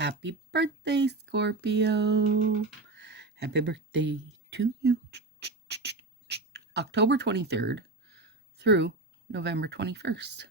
Happy birthday, Scorpio. Happy birthday to you. October 23rd through November 21st.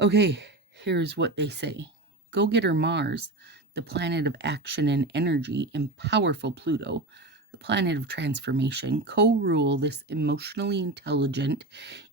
Okay, here's what they say. Go-getter Mars, the planet of action and energy, and powerful Pluto, the planet of transformation, co-rule this emotionally intelligent,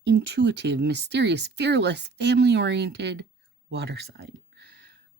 intuitive, mysterious, fearless, family-oriented water sign.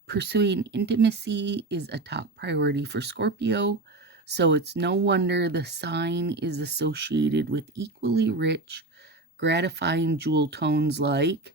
Pursuing intimacy is a top priority for Scorpio, so it's no wonder the sign is associated with equally rich, gratifying jewel tones like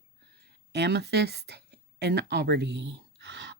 amethyst and aubergine.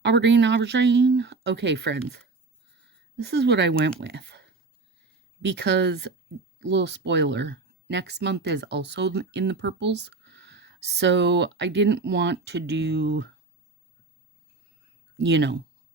Aubergine. Okay, friends, this is what I went with because, little spoiler, next month is also in the purples, so I didn't want to do,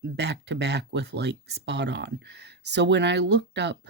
back to back with like spot on. So when I looked up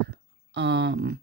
aubergine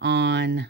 on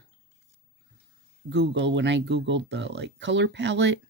Google, when I Googled the like color palette,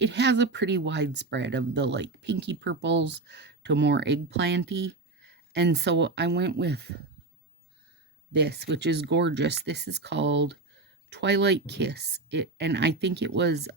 it has a pretty wide spread of the like pinky purples to more eggplanty. And so I went with this, which is gorgeous. This is called Twilight Kiss. And I think it was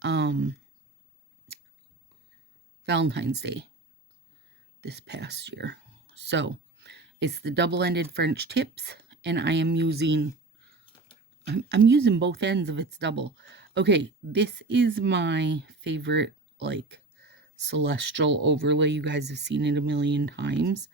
Valentine's Day this past year. So it's the double-ended French tips, and I am using I'm using both ends of its double. Okay, this is my favorite like celestial overlay. You guys have seen it a million times.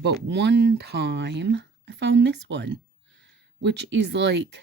But one time I found this one, which is like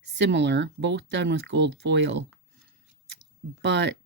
similar, both done with gold foil, but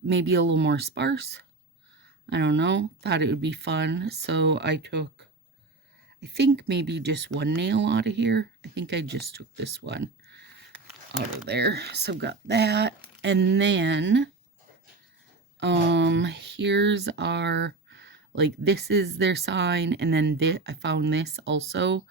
maybe a little more sparse. I don't know. Thought it would be fun. So I took, I think maybe just one nail out of here. I think I just took this one out of there. So got that. And then here's our, like, this is their sign. And then I found this also,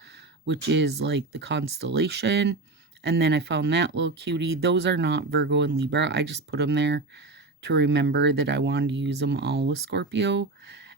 which is like the constellation. And then I found that little cutie. Those are not Virgo and Libra. I just put them there to remember that I wanted to use them all with Scorpio.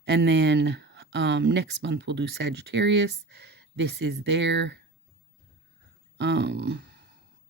And then next month we'll do Sagittarius. This is their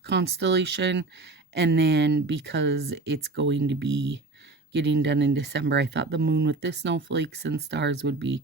constellation. And then because it's going to be getting done in December, I thought the moon with the snowflakes and stars would be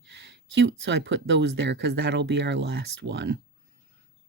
cute. So I put those there because that'll be our last one.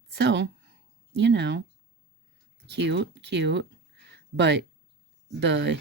So, cute. But the,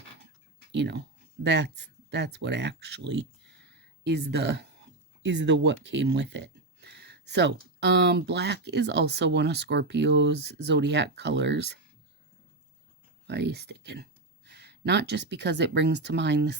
that's what actually is the what came with it. So, black is also one of Scorpio's zodiac colors. Why are you sticking? Not just because it brings to mind the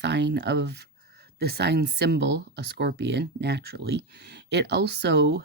sign symbol, a scorpion, naturally. It's also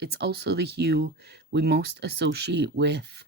the hue we most associate with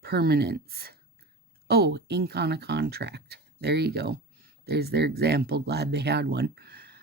permanence. Oh, ink on a contract. There you go. There's their example. Glad they had one.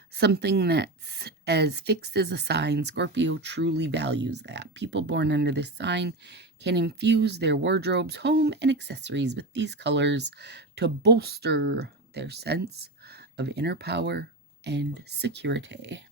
Something that's as fixed as a sign. Scorpio truly values that. People born under this sign can infuse their wardrobes, home, and accessories with these colors to bolster their sense of inner power and security.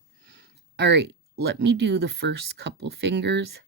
All right, let me do the first couple fingers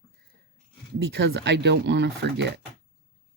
because I don't want to forget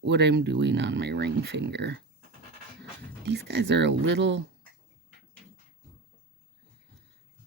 what I'm doing on my ring finger. These guys are a little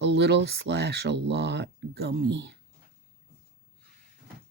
/ a lot gummy.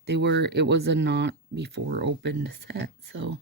It was a not before opened set, so,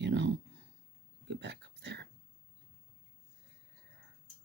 get back up there.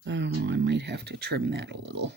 I don't know, I might have to trim that a little.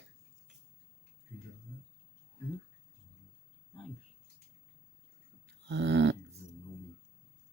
Nice.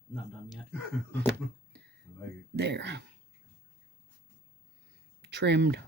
Not done yet. There. Trimmed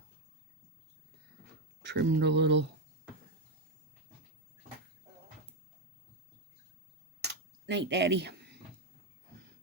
a little. Night, Daddy.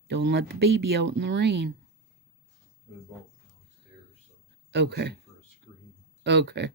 Don't let the baby out in the rain. Okay. Okay.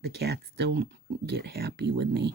The cats don't get happy when they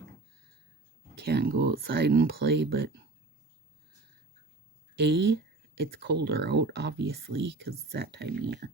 can't go outside and play, but it's colder out, obviously, because it's that time of year.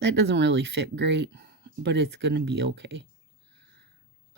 That doesn't really fit great, but it's going to be okay.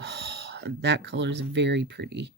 Oh, that color is very pretty.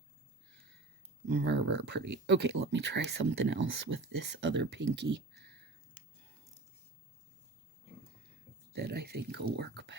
Very, very pretty. Okay, let me try something else with this other pinky that I think will work better.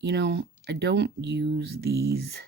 You know, I don't use these.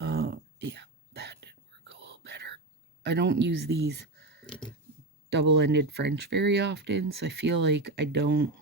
Yeah, that did work a little better. I don't use these double-ended French very often, so I feel like I don't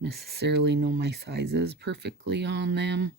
necessarily know my sizes perfectly on them.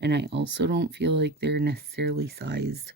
And I also don't feel like they're necessarily sized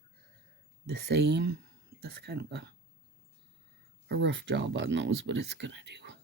the same. That's kind of a rough job on those, but it's gonna do.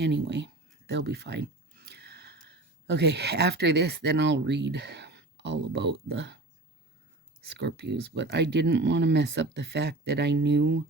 Anyway, they'll be fine. Okay, after this, then I'll read all about the Scorpios, but I didn't want to mess up the fact that I knew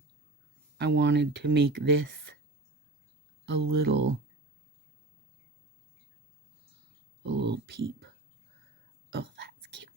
I wanted to make this a little peep. Oh, that's cute.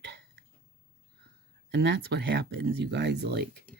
And that's what happens, you guys. Like,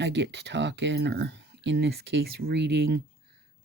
I get to talking, or in this case, reading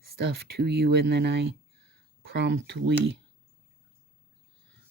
stuff to you, and then I promptly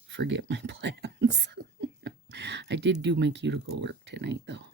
forget my plans. I did do my cuticle work tonight, though.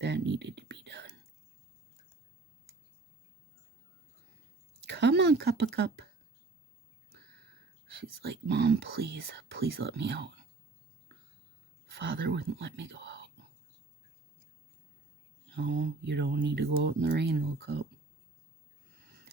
That needed to be done. Come on, Cup. She's like, Mom, please let me out. Father wouldn't let me go out. No, you don't need to go out in the rain, little Cup.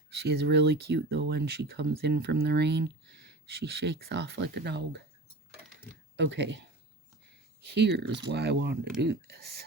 She is really cute, though, when she comes in from the rain. She shakes off like a dog. Okay, here's why I wanted to do this.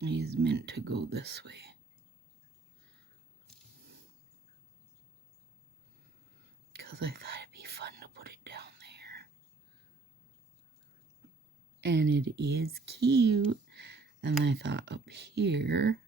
He's meant to go this way. Because I thought it'd be fun to put it down there. And it is cute. And I thought up here,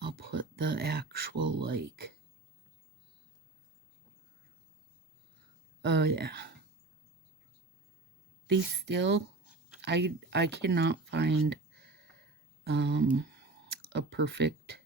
I'll put the actual, like, oh yeah. These still, I cannot find a perfect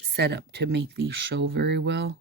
setup to make these show very well.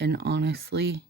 And honestly,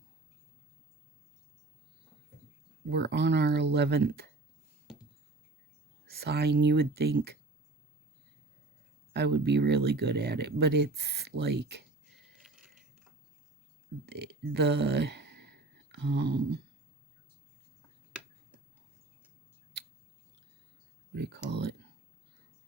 we're on our 11th sign. You would think I would be really good at it, but it's like the what do you call it?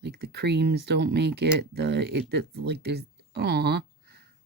Like the creams don't make it. It's like there's, I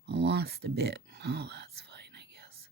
lost a bit. Oh, that's fine, I guess.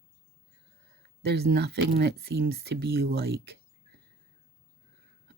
There's nothing that seems to be like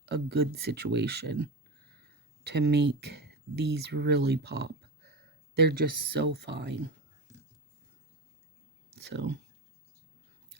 a good situation to make these really pop. They're just so fine. So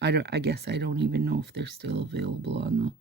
I guess I don't even know if they're still available on the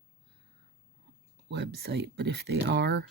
website, but if they are,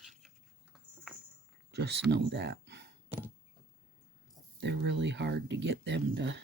just know that they're really hard to get them to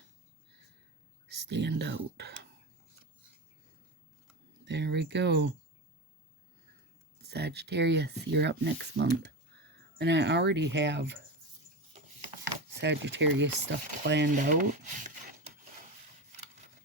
stand out. There we go. Sagittarius, you're up next month. And I already have Sagittarius stuff planned out.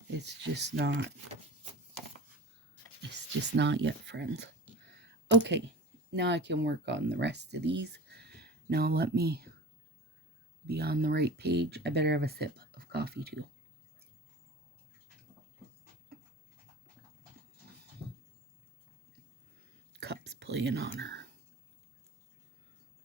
It's just not yet, friends. Okay, now I can work on the rest of these. Now let me be on the right page. I better have a sip of coffee too. Cup's playing on her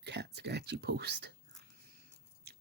cat scratchy post.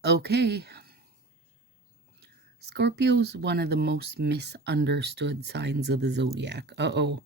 Okay, Scorpio's one of the most misunderstood signs of the zodiac. Uh-oh.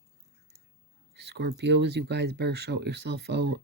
Scorpios, you guys better shout yourself out.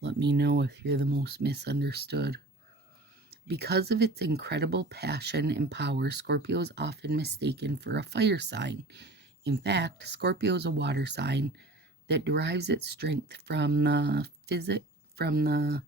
Let me know if you're the most misunderstood. Because of its incredible passion and power, Scorpio is often mistaken for a fire sign. In fact, Scorpio is a water sign that derives its strength from the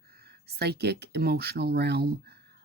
psychic emotional realm,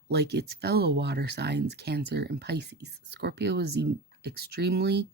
like its fellow water signs, Cancer and Pisces. Scorpio is extremely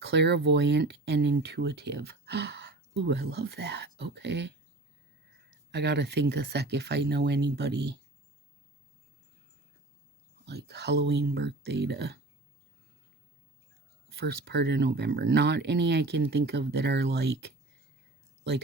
clairvoyant and intuitive. Ooh, I love that. Okay. I gotta think a sec if I know anybody like Halloween birthday to first part of November. Not any I can think of that are like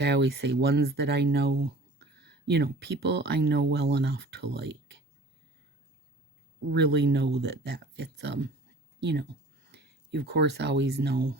I always say, ones that I know, people I know well enough to like really know that fits them. You of course always know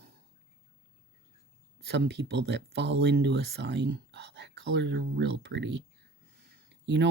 some people that fall into a sign. Oh, that color's real pretty.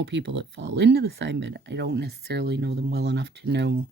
People that fall into the sign, but I don't necessarily know them well enough to know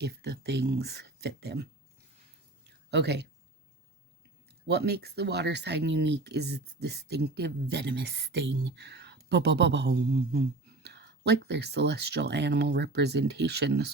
if the things fit them. Okay. What makes the water sign unique is its distinctive venomous sting. Ba-ba-ba-boom. Like their celestial animal representation, the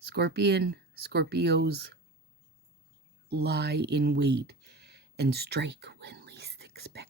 Scorpios lie in wait and strike when least expected.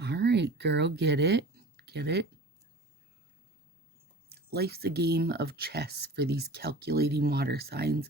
All right, girl, get it? Get it? Life's a game of chess for these calculating water signs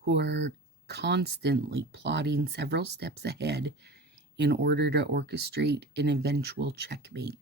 who are constantly plotting several steps ahead in order to orchestrate an eventual checkmate.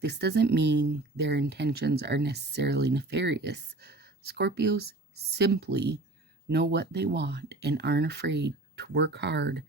This doesn't mean their intentions are necessarily nefarious. Scorpios simply know what they want and aren't afraid to work hard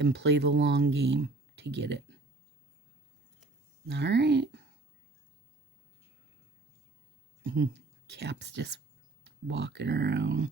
and play the long game to get it. All right. Cap's just walking around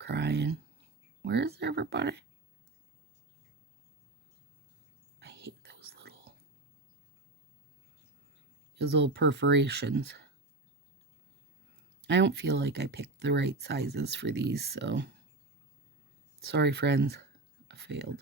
crying. Where's everybody? I hate those little perforations. I don't feel like I picked the right sizes for these, so sorry, friends. I failed.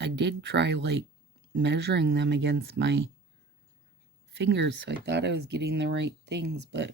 I did try, measuring them against my fingers, so I thought I was getting the right things, but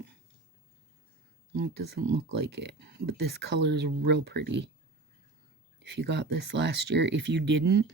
it doesn't look like it. But this color is real pretty. If you got this last year, if you didn't,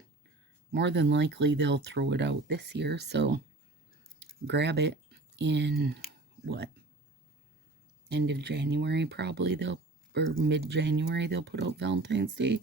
more than likely they'll throw it out this year, so grab it in, end of January probably, or mid-January they'll put out Valentine's Day.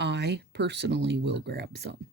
I personally will grab some,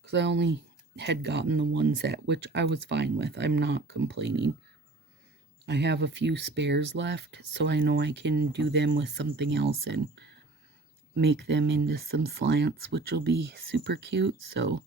because I only had gotten the one set, which I was fine with. I'm not complaining. I have a few spares left, so I know I can do them with something else and make them into some slants, which will be super cute. So,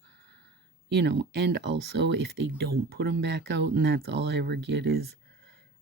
and also if they don't put them back out and that's all I ever get is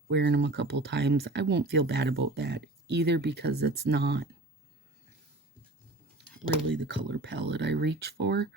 wearing them a couple times, I won't feel bad about that either, because it's not really the color palette I reach for,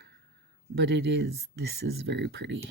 but this is very pretty.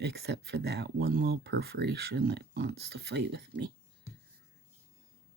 Except for that one little perforation that wants to fight with me.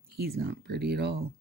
He's not pretty at all.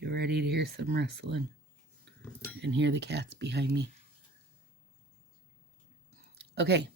Get ready to hear some rustling and hear the cats behind me. Okay.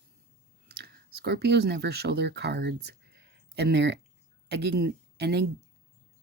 Scorpios never show their cards, and their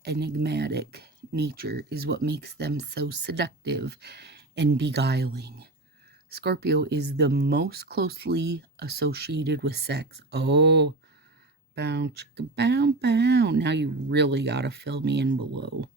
enigmatic nature is what makes them so seductive and beguiling. Scorpio is the most closely associated with sex. Oh, bow, chicka, bow, bow. Now you really gotta fill me in below.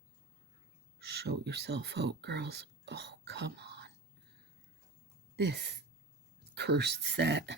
Show yourself out, girls. Oh, come on. This cursed set.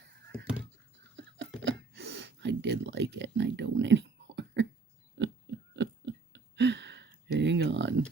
I did like it, and I don't anymore. Hang on.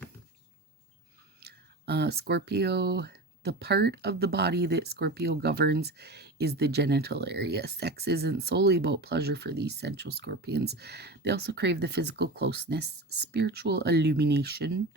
Scorpio, The part of the body that Scorpio governs is the genital area. Sex isn't solely about pleasure for these central Scorpions. They also crave the physical closeness, spiritual illumination,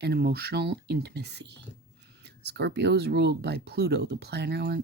and emotional intimacy. Scorpio is ruled by Pluto, the planner.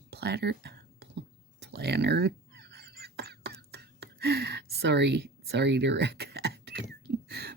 Sorry to wreck that.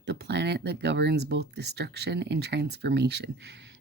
The planet that governs both destruction and transformation.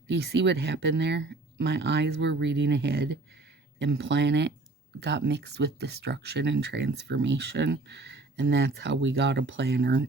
Do you see what happened there? My eyes were reading ahead, and planet got mixed with destruction and transformation, and that's how we got a planner.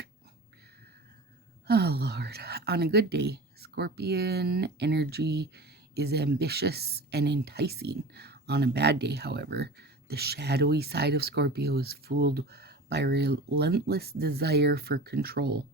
Oh, Lord. On a good day, Scorpion energy is ambitious and enticing. On a bad day, however, the shadowy side of Scorpio is fooled by relentless desire for control.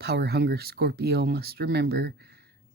Power-hungry Scorpio must remember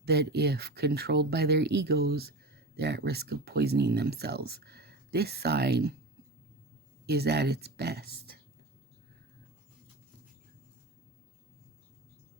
that if controlled by their egos, they're at risk of poisoning themselves. This sign is at its best.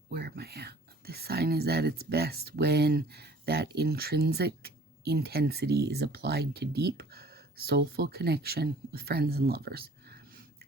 Where am I at? This sign is at its best when that intrinsic intensity is applied to deep, soulful connection with friends and lovers.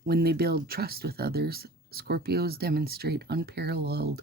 When they build trust with others, Scorpios demonstrate unparalleled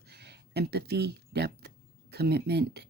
empathy, depth, commitment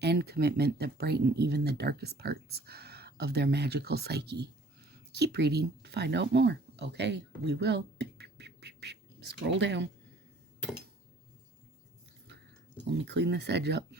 that brighten even the darkest parts of their magical psyche. Keep reading, find out more. Okay, we will. Scroll down. Let me clean this edge up.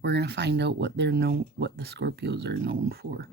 We're gonna find out what the Scorpios are known for.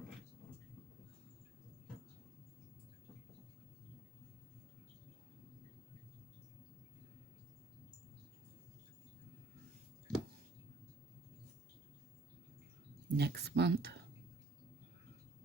Next month,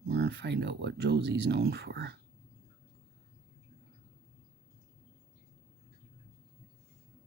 we're gonna find out what Josie's known for.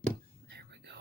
There we go.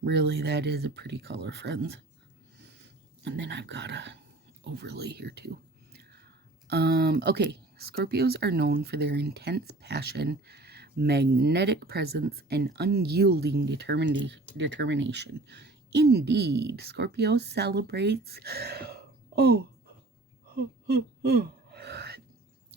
Really, that is a pretty color, friends. And then I've got a overlay here too. Okay, Scorpios are known for their intense passion, magnetic presence, and unyielding determination. Indeed, Scorpio celebrates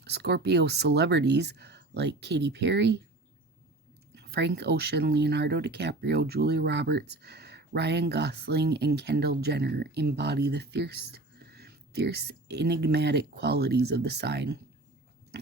Scorpio celebrities like Katy Perry, Frank Ocean, Leonardo DiCaprio, Julia Roberts, Ryan Gosling, and Kendall Jenner embody the fierce, enigmatic qualities of the sign.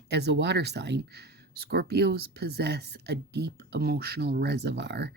As a water sign, Scorpios possess a deep emotional reservoir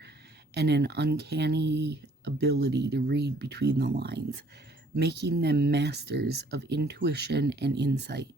and an uncanny ability to read between the lines, making them masters of intuition and insight.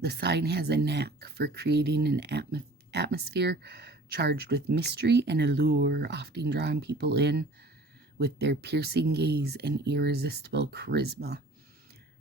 The sign has a knack for creating an atmosphere charged with mystery and allure, often drawing people in with their piercing gaze and irresistible charisma.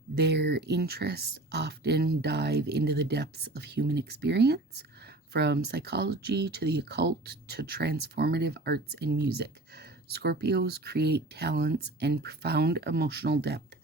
Their interests often dive into the depths of human experience, from psychology to the occult to transformative arts and music. Scorpios create talents and profound emotional depth.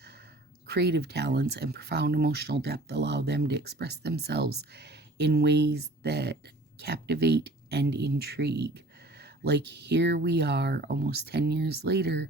Creative talents and profound emotional depth allow them to express themselves in ways that captivate and intrigue. Like here we are almost 10 years later,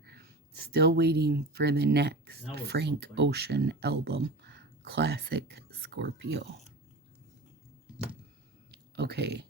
still waiting for the next Frank Ocean album, Classic Scorpio. Okay.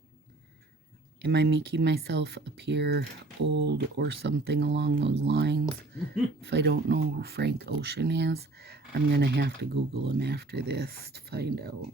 Am I making myself appear old or something along those lines? If I don't know who Frank Ocean is, I'm going to have to Google him after this to find out.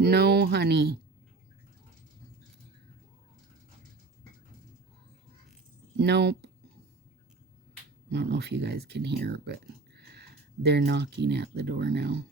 No, honey. Nope. I don't know if you guys can hear, but they're knocking at the door now.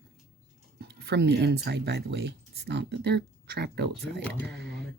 From the inside, by the way. It's not that they're trapped outside.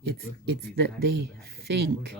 It's that they think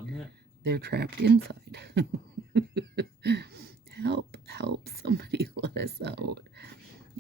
they're trapped inside. Help, somebody let us out.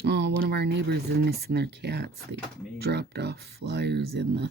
Oh, one of our neighbors is missing their cats. They dropped off flyers in the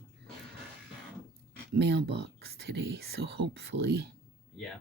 mailbox today, so hopefully. Yeah.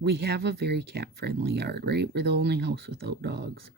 We have a very cat-friendly yard, right? We're the only house without dogs.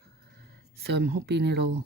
So I'm hoping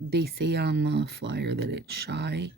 they say on the flyer that it's shy.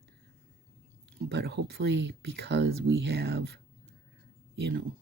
But hopefully, because we have, you know,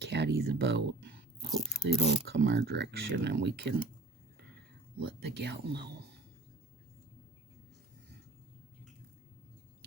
caddies about, hopefully it'll come our direction and we can let the gal know.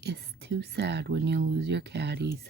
It's too sad when you lose your caddies.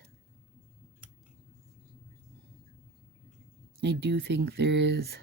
I do think there is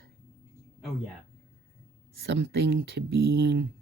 something to being,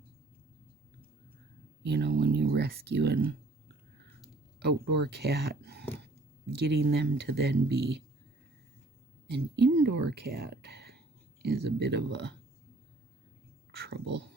you know, when you rescue an outdoor cat, getting them to then be an indoor cat is a bit of a trouble,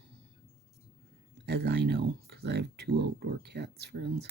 as I know, because I have 2 outdoor cats friends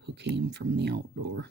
who came from the outdoor.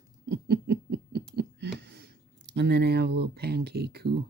And then I have a little pancake who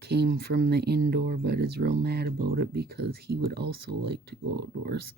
came from the indoor but is real mad about it because he would also like to go outdoors.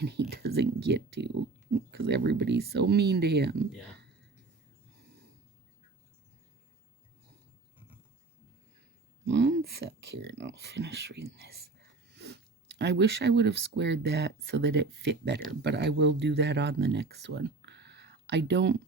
And he doesn't get to because everybody's so mean to him. Yeah. One sec here and I'll finish reading this. I wish I would have squared that so that it fit better, but I will do that on the next one. I don't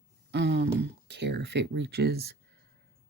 care if it reaches,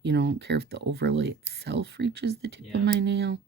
you know, I don't care if the overlay itself reaches the tip of my nail.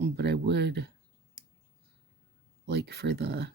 But I would like for the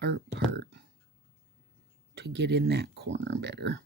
art part to get in that corner better.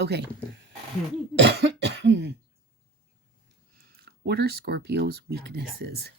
Okay. What are Scorpio's weaknesses?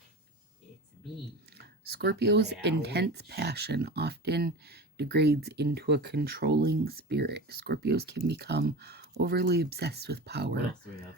It's me. Scorpio's intense passion often degrades into a controlling spirit. Scorpios can become overly obsessed with power. What else do we have?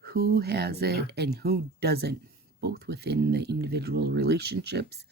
Who has it and who doesn't, both within the individual relationships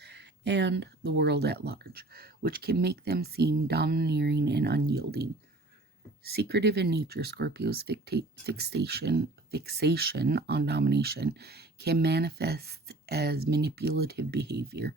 and the world at large, which can make them seem domineering and unyielding. Secretive in nature, Scorpio's fixation on domination can manifest as manipulative behavior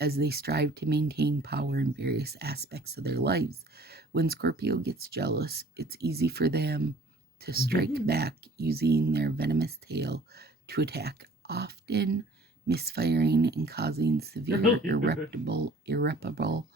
as they strive to maintain power in various aspects of their lives. When Scorpio gets jealous, it's easy for them to strike back using their venomous tail to attack, often misfiring and causing severe irreparable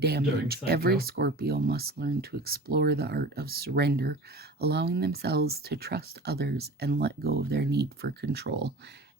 damage. Every Scorpio must learn to explore the art of surrender, allowing themselves to trust others and let go of their need for control,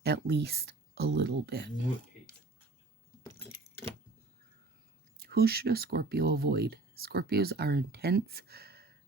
at least a little bit. Who should a Scorpio avoid? Scorpios are intense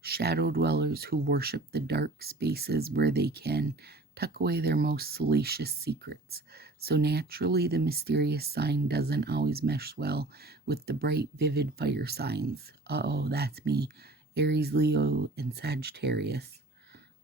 shadow dwellers who worship the dark spaces where they can tuck away their most salacious secrets. So naturally, the mysterious sign doesn't always mesh well with the bright, vivid fire signs. Uh-oh, that's me. Aries, Leo, and Sagittarius.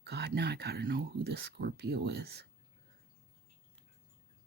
God, now I gotta know who the Scorpio is,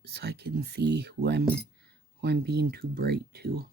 so I can see who I'm being too bright to.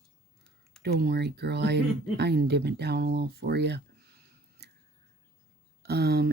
Don't worry, girl. I can dim it down a little for you.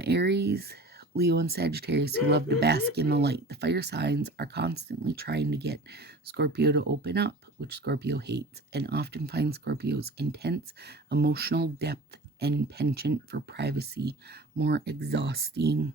Aries, Leo, and Sagittarius who love to bask in the light. The fire signs are constantly trying to get Scorpio to open up, which Scorpio hates, and often finds Scorpio's intense emotional depth and penchant for privacy more exhausting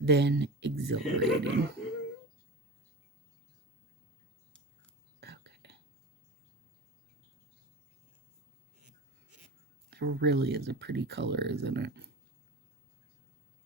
than exhilarating. Okay. It really is a pretty color, isn't it?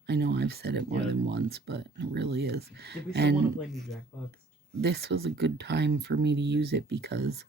I know I've said it more than once, but it really is. Did we still want to play New Jackbox? This was a good time for me to use it because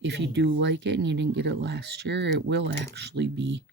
if you do like it and you didn't get it last year, it will actually be,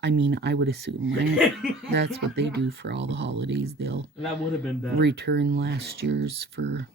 I mean, I would assume, right? That's what they do for all the holidays. They'll that would have been better. Return last year's for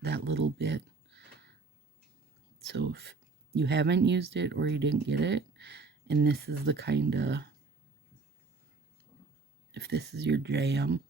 that little bit. So if you haven't used it or you didn't get it, and this is the kind of, if this is your jam,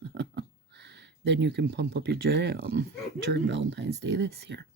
then you can pump up your jam during Valentine's Day this year.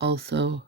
Also,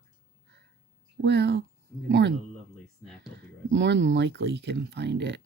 well, more than, a lovely snack. I'll be right back. More than likely you can find it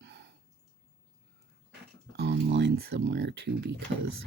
online somewhere too, because,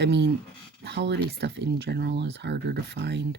I mean, holiday stuff in general is harder to find,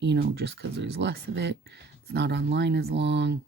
you know, just because there's less of it. It's not online as long.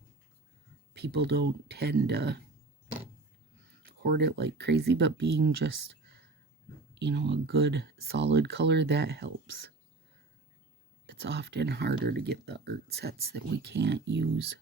People don't tend to hoard it like crazy, but being just, you know, a good solid color, that helps. It's often harder to get the art sets that we can't use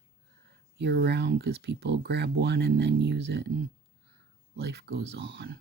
year round because people grab one and then use it and life goes on.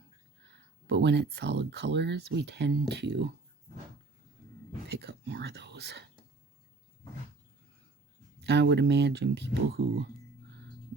But when it's solid colors, we tend to pick up more of those. I would imagine people who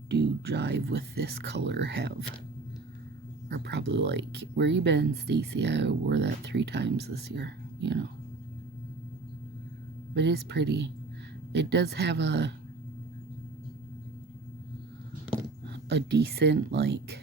do jive with this color are probably like, where you been, Stacy? I wore that 3 times this year, you know. But it's pretty. It does have a decent, like,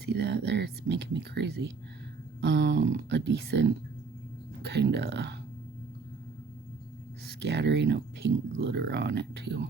see that there? It's making me crazy. A decent kind of scattering of pink glitter on it too.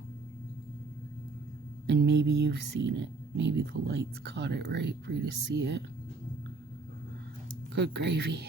And maybe you've seen it. Maybe the lights caught it right for you to see it. Good gravy.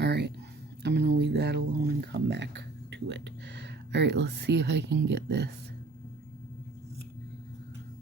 Alright, I'm going to leave that alone and come back to it. Alright, let's see if I can get this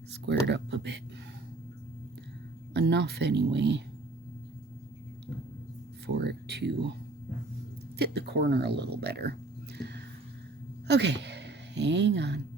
squared up a bit. Enough anyway for it to fit the corner a little better. Okay, hang on.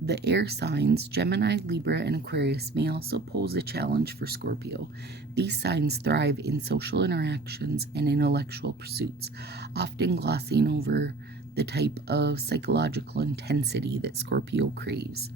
The air signs, Gemini, Libra, and Aquarius, may also pose a challenge for Scorpio. These signs thrive in social interactions and intellectual pursuits, often glossing over the type of psychological intensity that Scorpio craves.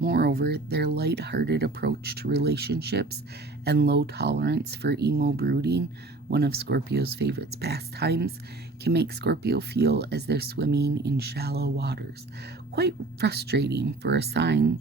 Moreover, their light-hearted approach to relationships and low tolerance for emo brooding, one of Scorpio's favorite pastimes, can make Scorpio feel as they're swimming in shallow waters. Quite frustrating for a sign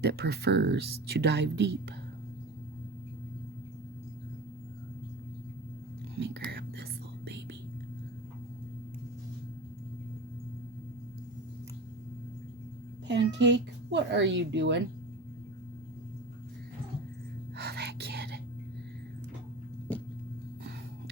that prefers to dive deep. Let me grab this little baby. Pancake, what are you doing? Oh, that kid.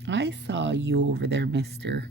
I saw you over there, mister.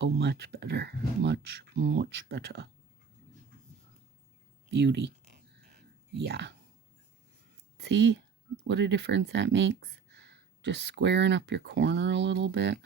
Oh, much better. Much, much better. Beauty. Yeah. See what a difference that makes? Just squaring up your corner a little bit.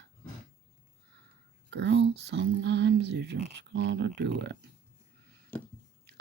Girl, sometimes you just gotta do it.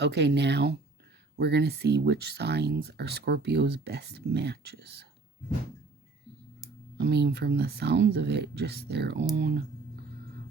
Okay, now we're gonna see which signs are Scorpio's best matches. I mean, from the sounds of it, just their own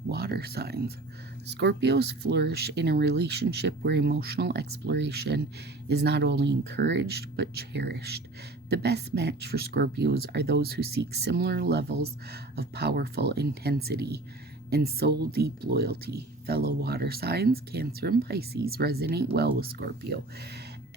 water signs. Scorpios flourish in a relationship where emotional exploration is not only encouraged but cherished. The best match for Scorpios are those who seek similar levels of powerful intensity and soul-deep loyalty. Fellow water signs, Cancer and Pisces, resonate well with Scorpio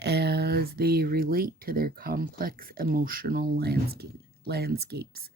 as they relate to their complex emotional landscapes.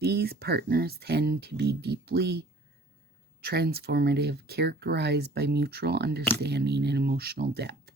These partners tend to be deeply transformative, characterized by mutual understanding and emotional depth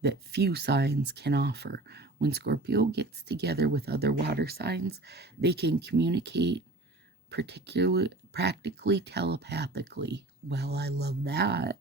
that few signs can offer. When Scorpio gets together with other water signs, they can communicate practically telepathically. Well, I love that.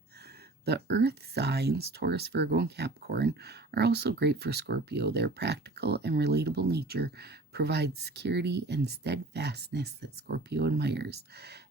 The earth signs, Taurus, Virgo, and Capricorn, are also great for Scorpio. Their practical and relatable nature provides security and steadfastness that Scorpio admires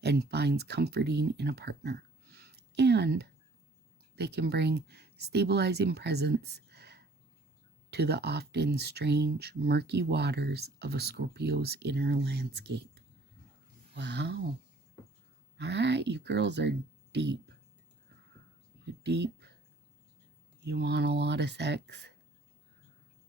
and finds comforting in a partner. And they can bring stabilizing presence to the often strange, murky waters of a Scorpio's inner landscape. Wow. All right, you girls are deep. You're deep. You want a lot of sex.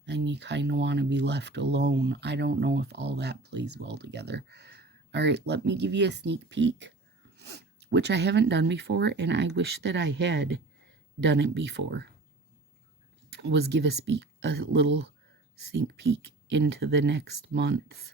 And you kind of want to be left alone. I don't know if all that plays well together. All right, let me give you a sneak peek, which I haven't done before, and I wish that I had done it before, was give a little sneak peek into the next month's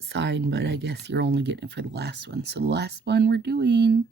sign, but I guess you're only getting it for the last one. So the last one we're doing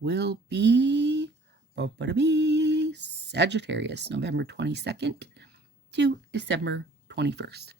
will be Sagittarius, November 22nd to December 21st.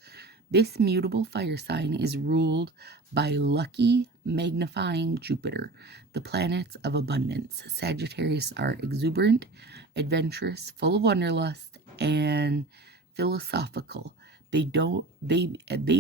This mutable fire sign is ruled by lucky, magnifying Jupiter, the planets of abundance. Sagittarius are exuberant, adventurous, full of wanderlust, and philosophical. They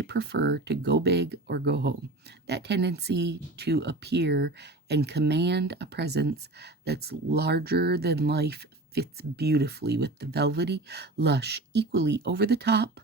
prefer to go big or go home. That tendency to appear and command a presence that's larger than life fits beautifully with the velvety, lush, equally over the top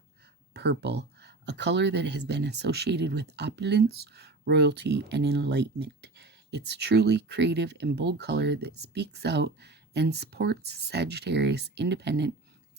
purple, a color that has been associated with opulence, royalty, and enlightenment. It's truly creative and bold color that speaks out and supports Sagittarius' independent,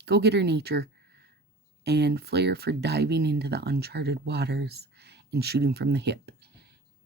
go-getter nature and flair for diving into the uncharted waters and shooting from the hip.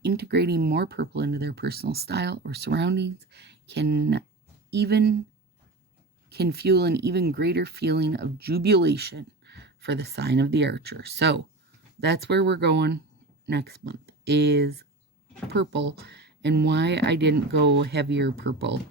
Integrating more purple into their personal style or surroundings can fuel an even greater feeling of jubilation for the sign of the Archer. So that's where we're going next month, is purple, and why I didn't go heavier purple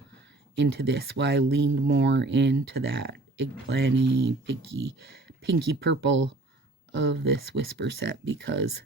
into this, why I leaned more into that eggplanty, pinky purple of this whisper set, because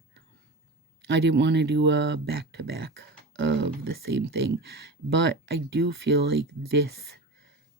I didn't want to do a back-to-back of the same thing. But I do feel like this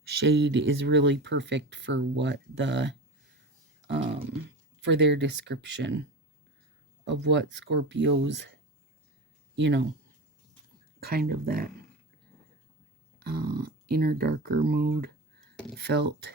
shade is really perfect for what the for their description of what Scorpios, kind of that inner darker mood felt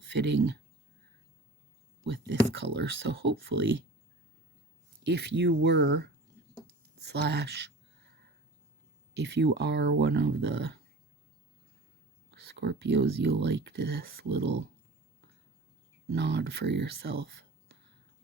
fitting with this color. So hopefully, if you are one of the Scorpios, you liked this little nod for yourself.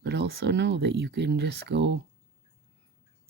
But also know that you can just go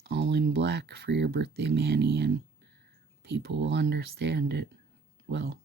all in black for your birthday, Manny, and people will understand it. Well,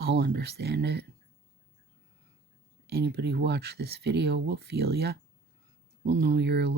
I'll understand it. Anybody who watched this video will feel ya. Will know you're a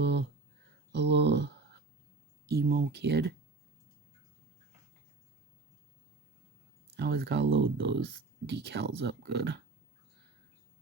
little emo kid. I always gotta load those decals up good.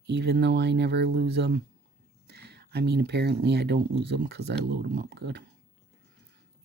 Even though I never lose them. I mean, apparently I don't lose them because I load them up good.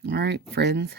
Alright, friends.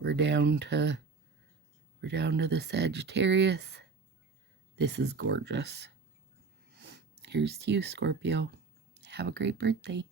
We're down to the Sagittarius. This is gorgeous. Here's to you, Scorpio. Have a great birthday.